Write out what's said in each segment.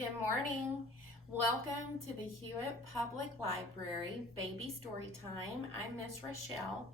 Good morning. Welcome to the Hewitt Public Library Baby Story Time. I'm Miss Rochelle,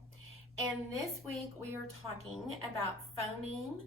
and this week we are talking about phoneme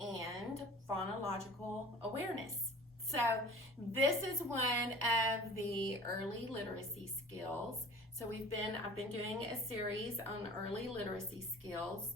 and phonological awareness. So this is one of the early literacy skills. So I've been doing a series on early literacy skills.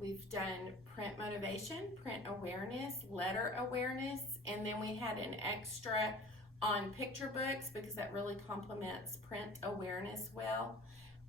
We've done print motivation, print awareness, letter awareness, and then we had an extra on picture books because that really complements print awareness well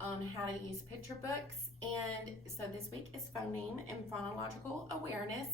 on how to use picture books. And so this week is phoneme and phonological awareness.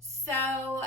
So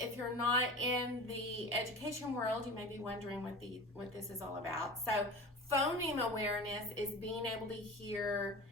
if you're not in the education world, you may be wondering what this is all about. So phoneme awareness is being able to hear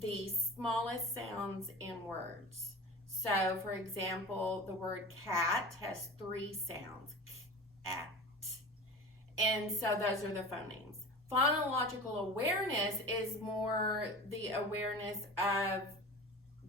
the smallest sounds in words. So, for example, the word cat has 3 sounds, cat. And so those are the phonemes. Phonological awareness is more the awareness of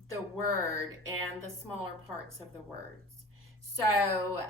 the word and the smaller parts of the words. So,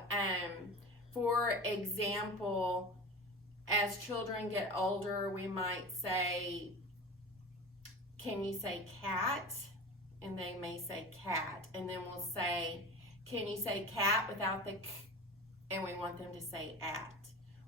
for example, as children get older, we might say, can you say cat? And they may say cat. And then we'll say, can you say cat without the k? And we want them to say at.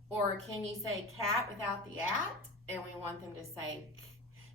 Or can you say cat without the at? And we want them to say k.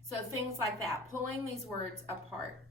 So things like that, pulling these words apart.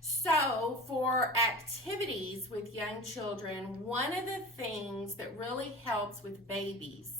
So for activities with young children, one of the things that really helps with babies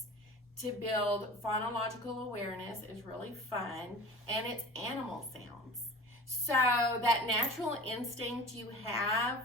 to build phonological awareness is really fun, and it's animal sounds. So that natural instinct you have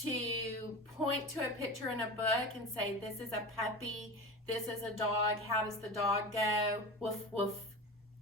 to point to a picture in a book and say, this is a puppy, this is a dog, how does the dog go? Woof, woof.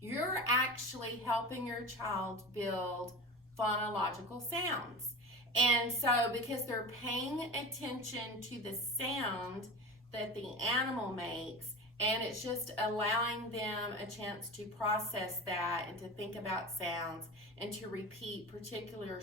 You're actually helping your child build phonological sounds. And so because they're paying attention to the sound that the animal makes, and it's just allowing them a chance to process that and to think about sounds and to repeat particular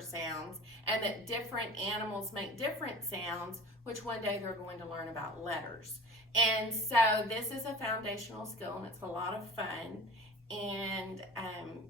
sounds, and that different animals make different sounds, which one day they're going to learn about letters. And so this is a foundational skill, and it's a lot of fun, and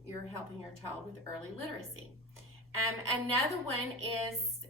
you're helping your child with early literacy. Another one is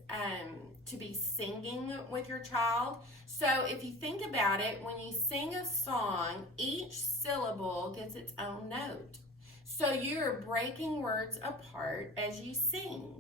to be singing with your child. So if you think about it, when you sing a song, each syllable gets its own note. So you're breaking words apart as you sing.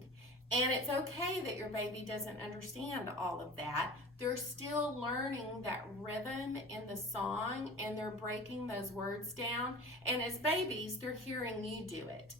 And it's okay that your baby doesn't understand all of that. They're still learning that rhythm in the song, and they're breaking those words down. And as babies, they're hearing you do it.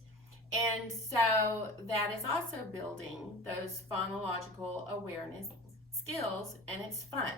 And so that is also building those phonological awareness skills, and it's fun.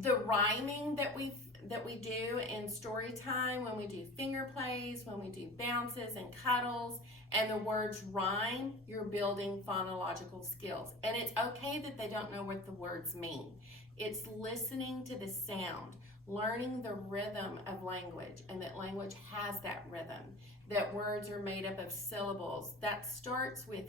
The rhyming that we do in story time, when we do finger plays, when we do bounces and cuddles, and the words rhyme, you're building phonological skills. And it's okay that they don't know what the words mean. It's listening to the sound, learning the rhythm of language, and that language has that rhythm, that words are made up of syllables. That starts with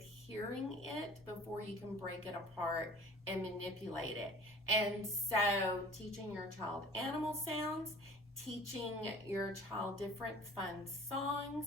hearing it before you can break it apart and manipulate it. And so teaching your child animal sounds, teaching your child different fun songs,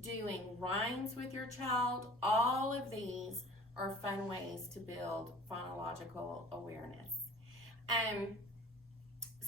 doing rhymes with your child, all of these are fun ways to build phonological awareness.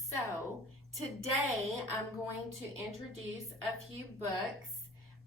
So today I'm going to introduce a few books.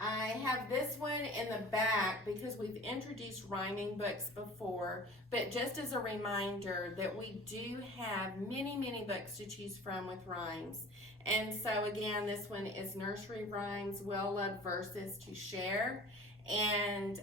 I have this one in the back because we've introduced rhyming books before, but just as a reminder that we do have many, many books to choose from with rhymes. And so again, this one is Nursery Rhymes, Well-Loved Verses to Share. And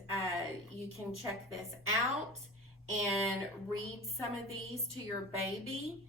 you can check this out and read some of these to your baby.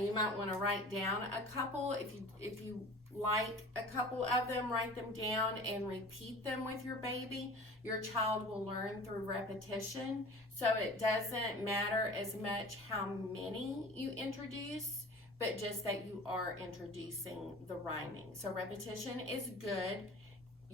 You might want to write down a couple. If you like a couple of them, write them down and repeat them with your baby. Your child will learn through repetition. So it doesn't matter as much how many you introduce, but just that you are introducing the rhyming. So repetition is good.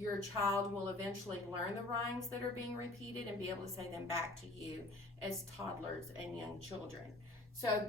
your child will eventually learn the rhymes that are being repeated and be able to say them back to you as toddlers and young children. So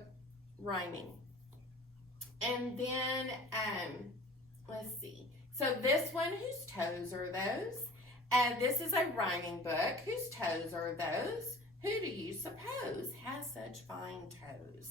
rhyming. And then, let's see. So this one, whose toes are those? This is a rhyming book. Whose toes are those? Who do you suppose has such fine toes?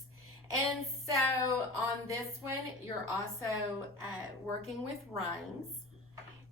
And so on this one, you're also working with rhymes.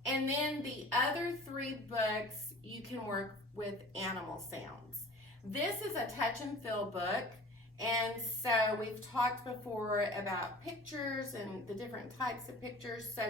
And then the other 3 books, you can work with animal sounds. This is a touch and feel book. And so we've talked before about pictures and the different types of pictures. So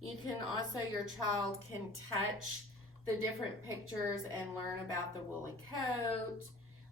you can also, your child can touch the different pictures and learn about the woolly coat,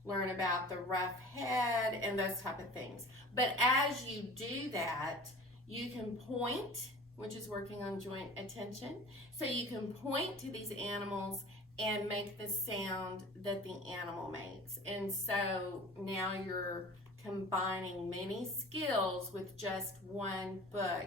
learn about the rough head, and those type of things. But as you do that, you can point, which is working on joint attention. So you can point to these animals and make the sound that the animal makes. And so now you're combining many skills with just one book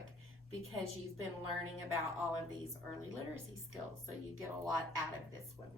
because you've been learning about all of these early literacy skills. So you get a lot out of this one.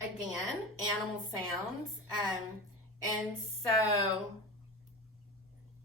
Again, animal sounds. And so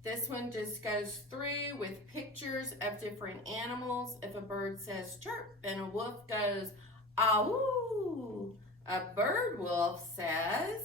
this one just goes through with pictures of different animals. If a bird says chirp and a wolf goes ah-woo, a bird wolf says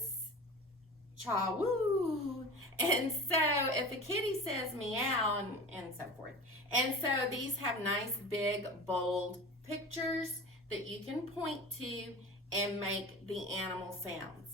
chaw-woo. And so if a kitty says meow, and so forth. And so these have nice, big, bold pictures that you can point to and make the animal sounds.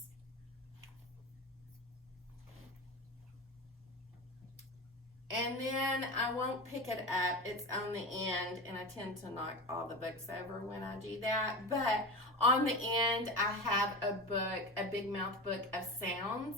And then I won't pick it up, it's on the end, and I tend to knock all the books over when I do that. But on the end, I have a book, a big mouth book of sounds,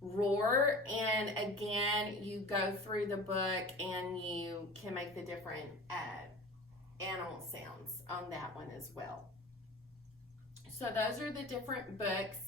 Roar, and again, you go through the book and you can make the different animal sounds on that one as well. So those are the different books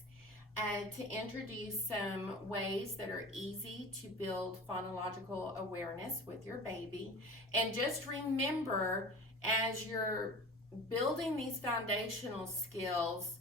to introduce some ways that are easy to build phonological awareness with your baby. And just remember, as you're building these foundational skills,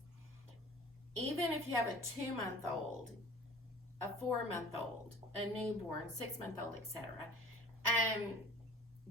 even if you have a 2-month-old, a 4-month-old, a newborn, 6-month-old, etc.,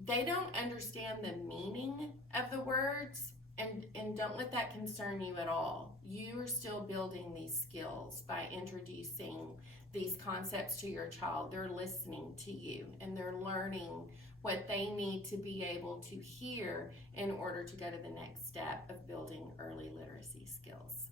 they don't understand the meaning of the words, and don't let that concern you at all. You are still building these skills by introducing these concepts to your child. They're listening to you and they're learning what they need to be able to hear in order to go to the next step of building early literacy skills.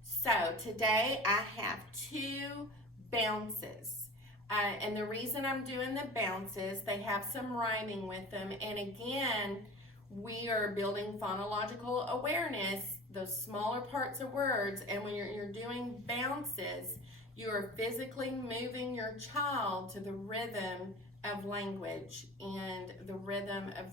So today I have 2 bounces. And the reason I'm doing the bounces, they have some rhyming with them. And again, we are building phonological awareness, those smaller parts of words. And when you're doing bounces, you are physically moving your child to the rhythm of language and the rhythm of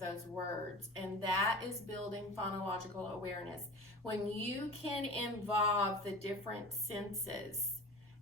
those words. And that is building phonological awareness. When you can involve the different senses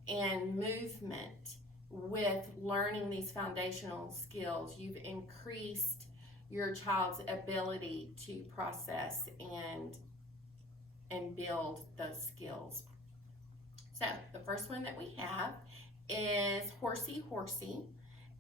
and movement with learning these foundational skills, you've increased your child's ability to process and build those skills. So the first one that we have is Horsey, Horsey.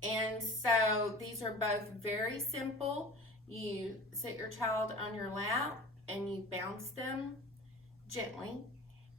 And so these are both very simple. You sit your child on your lap and you bounce them gently.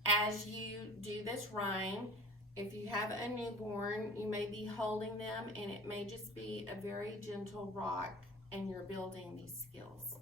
As you do this rhyme, if you have a newborn, you may be holding them and it may just be a very gentle rock, and you're building these skills.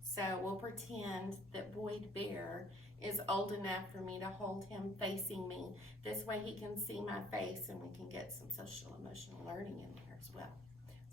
So we'll pretend that Boyd Bear is old enough for me to hold him facing me. This way he can see my face and we can get some social emotional learning in there as well.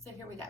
So here we go.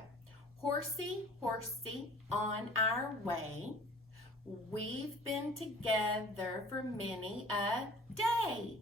Horsey, horsey, on our way. We've been together for many a day.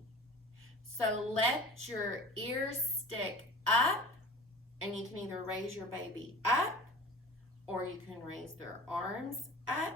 So let your ears stick up, and you can either raise your baby up or you can raise their arms up.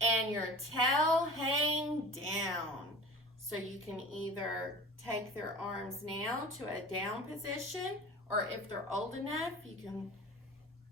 And your tail hang down. So you can either take their arms now to a down position, or if they're old enough, you can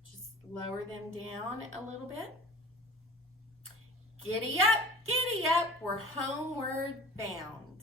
just Lower them down a little bit. Giddy up, we're homeward bound.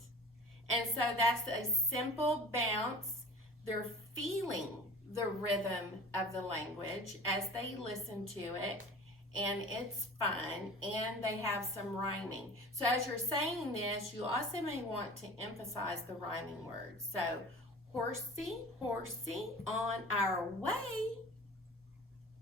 And so that's a simple bounce. They're feeling the rhythm of the language as they listen to it, and it's fun, and they have some rhyming. So as you're saying this, you also may want to emphasize the rhyming words. So, horsey, horsey, on our way,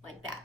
like that.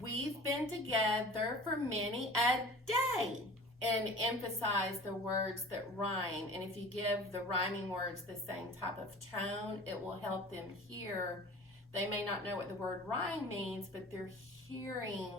We've been together for many a day, and emphasize the words that rhyme. And if you give the rhyming words the same type of tone, it will help them hear. They may not know what the word rhyme means, but they're hearing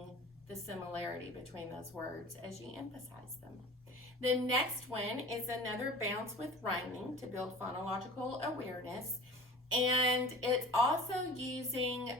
the similarity between those words as you emphasize them. The next one is another bounce with rhyming to build phonological awareness, and it's also using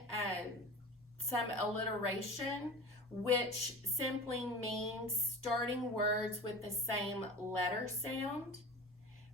some alliteration, which simply means starting words with the same letter sound.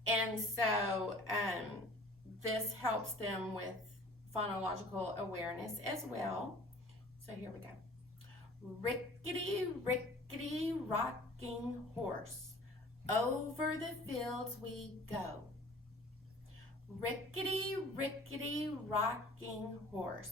And so this helps them with phonological awareness as well. So here we go. Rickety, rickety, rocking horse, over the fields we go. Rickety, rickety, rocking horse,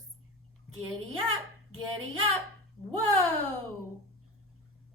giddy up, whoa.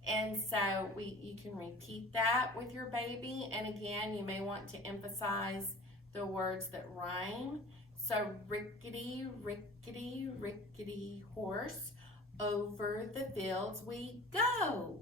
And so you can repeat that with your baby. And again, you may want to emphasize the words that rhyme. So rickety, rickety, rickety horse, over the fields we go.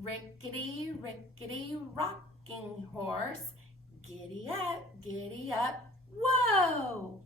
Rickety, rickety, rocking horse, giddy up, whoa.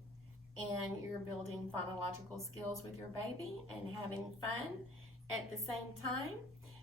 And you're building phonological skills with your baby and having fun at the same time.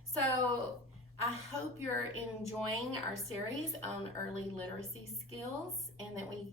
So I hope you're enjoying our series on early literacy skills, and that we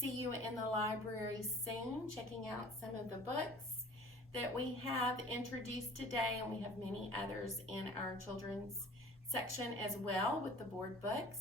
see you in the library soon, checking out some of the books that we have introduced today, and we have many others in our children's section as well with the board books.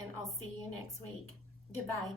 And I'll see you next week. Goodbye.